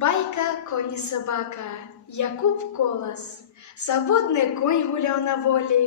Байка, конь і собака, Якуб Колос. Свободный конь гулял на воле,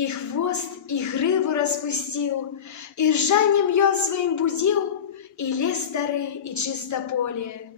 и хвост, и гриву распустил, и ржанием ён своим будил, и лес старый, и чисто поле.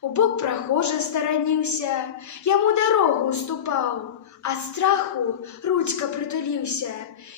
Убок прохожий сторонился, ему дорогу уступал, от страху ручка притулился,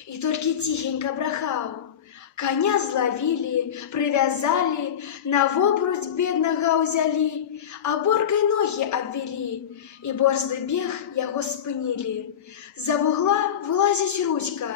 и только тихенько брахал. Коня зловили, привязали, на вобруть бедного узяли, а боркой ноги обвели, и борзый бег его спынили. За вугла вылазить ручка,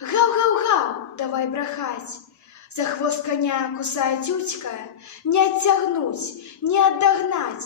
гау-гау-гау, давай брахать. За хвост коня кусает тютька, не оттягнуть, не отдогнать.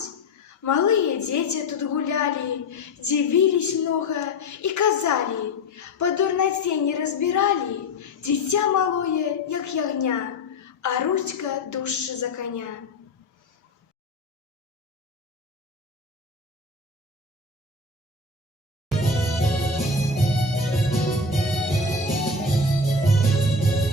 Малые дети тут гуляли, дивились много и казали, по дурноте не разбирали, дитя малое, як ягня, а ручка дужче за коня.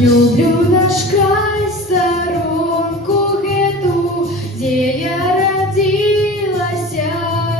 Люблю наш край, сторонку эту, где я родилась,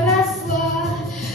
росла,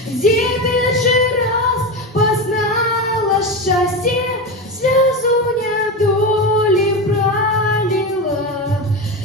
где первый раз познала счастье, слезу недоли пролила,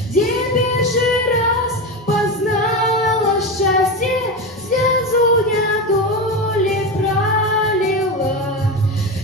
где первый раз познала счастье, слезу недоли пролила.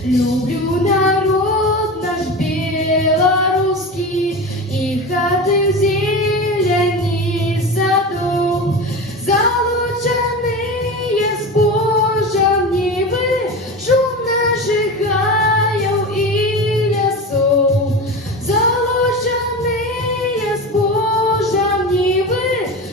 Люблю народ наш белорусский, и хаты в зелени садов, залученные збожжем нивы, шумно сжигаю и лесов, залученные збожжем нивы,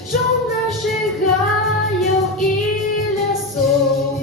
шумно сжигаю и лесов.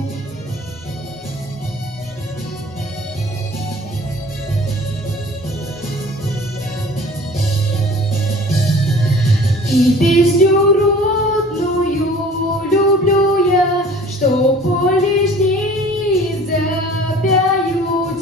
И песню родную люблю я, что поле жни запяют,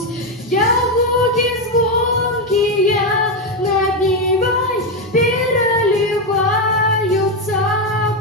яблоки звонкие над Невой переливаются,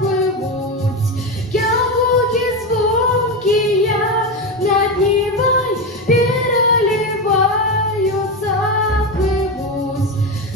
плывут. Яблоки звонкие над Невой переливаются, плывут.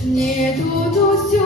Мне тут все